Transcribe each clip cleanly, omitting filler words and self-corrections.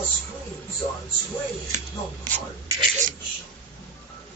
sa screens on sway ng Heart Convention.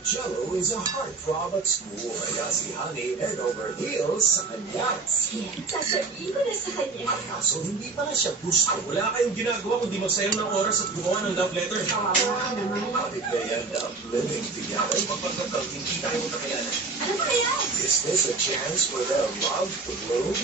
Jello is a heartthrob at school, kaya si Honey head over heels sa kanya. Sige, sasabihin ko na sa kanya. At kaso hindi pala siya gusto. Wala kayong ginagawa kundi magsayang ng oras at gumawa ng love letter. Kawawa ka naman. Kapit they end up living together kapag hindi tayo magkakayanan. Ano ba yan? Is this a chance for their love to bloom?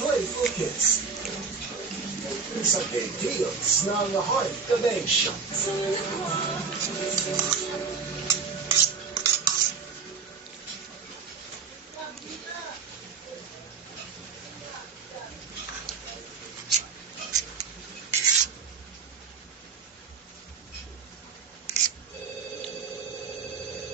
Playful kiss. Sa big deals ng Heart Convention.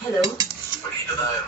Hello? Magkita tayo.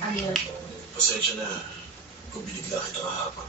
Ano yun? Pasensya na kung binigla kita kahapon.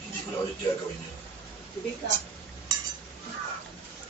Hindi ko na ulit gagawin yun.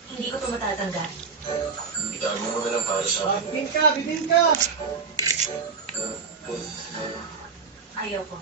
Hindi ko ito matatanggap. Itago mo na lang para sa akin. Bibin ka! Ayoko.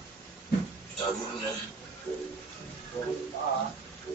Itago mo na.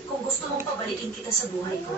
Kung gusto mong pabalikin kita sa buhay ko,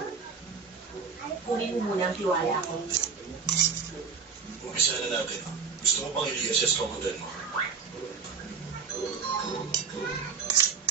kunin mo muna ang tiwala ko. Umpisa na natin. Gusto mo pang i-assess kung model mo.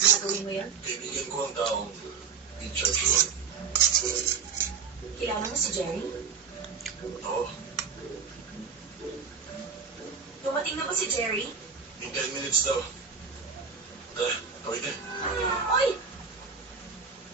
Gagawin mo yan? Kaibigan ko ang taong in charge ko. Kilala mo si Jerry? Oo, Dumating na ba si Jerry? in 10 minutes daw. Tara, kawin na. Oy!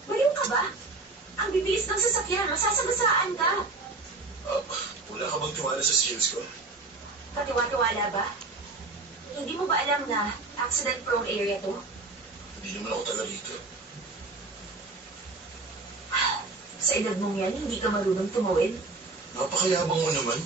Baliw ka ba? Ang bibilis ng sasakyan, masasagasaan ka. Wala ka bang tiwala sa skills ko? Katiwa-tiwala ba? Hindi mo ba alam na accident-prone area to? Hindi naman ako taga rito. Sa edad mong yan, hindi ka marunong tumawid? Napakayabang mo naman.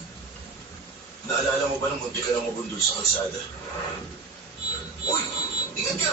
Naalala mo ba nang munti ka lang mabundol sa kalsada? Uy! Ingat ka!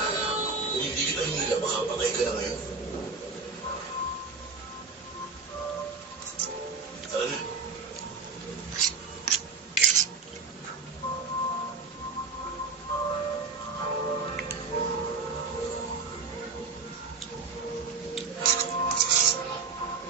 Kung hindi kita hinila, baka patay ka na ngayon.